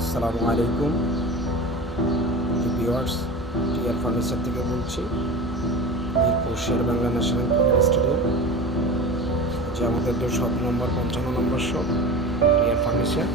আসসালামু আলাইকুম viewers, TR furniture থেকে বলছি। Mirpur Sher-e-Bangla national cricket stadium, যে আমাদের 207 নম্বর 55 নম্বর শপ টিআর ফার্নিচার।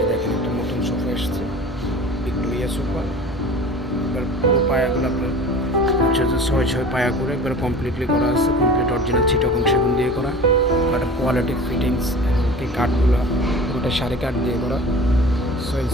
এই দেখেন একটা নতুন সোফা এসেছে, ভিক্টোরিয়া সোফা। এবার পুরো পায়াগুলো আপনার হচ্ছে যে 6 পায়া করে একবার কমপ্লিটলি করা আছে, কমপ্লিট অরিজিনাল চিটাগং সেগুন দিয়ে করা। একটা কোয়ালিটি ফিটিংস এবং কি কাঠগুলো পুরোটা শাড়ি কাঠ দিয়ে করা।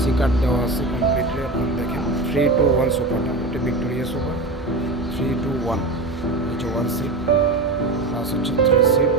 সি কাঠ দেওয়া আছে কমপ্লিটলি। আপনার দেখেন 3-2-1 সোফাটা, এটা ভিক্টোরিয়া সোফা 3-2-1। এই যে 1 সিট প্লাস হচ্ছে 3 সিট,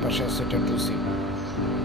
পাশে আছে এটা 2 সিট।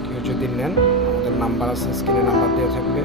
কেউ যদি নেন, আমাদের নাম্বার আছে, স্ক্রিনে নাম্বার দেওয়া থাকবে,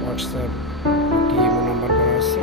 হোয়াটসঅ্যাপ কি ইমো নাম্বার করা আছে,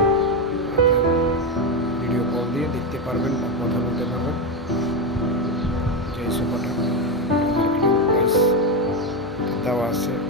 ভিডিও কল দিয়ে দেখতে পারবেন বা কথা বলতে পারবেন। যে এই সোফাটা মার্কেটিং প্রাইস দেওয়া আছে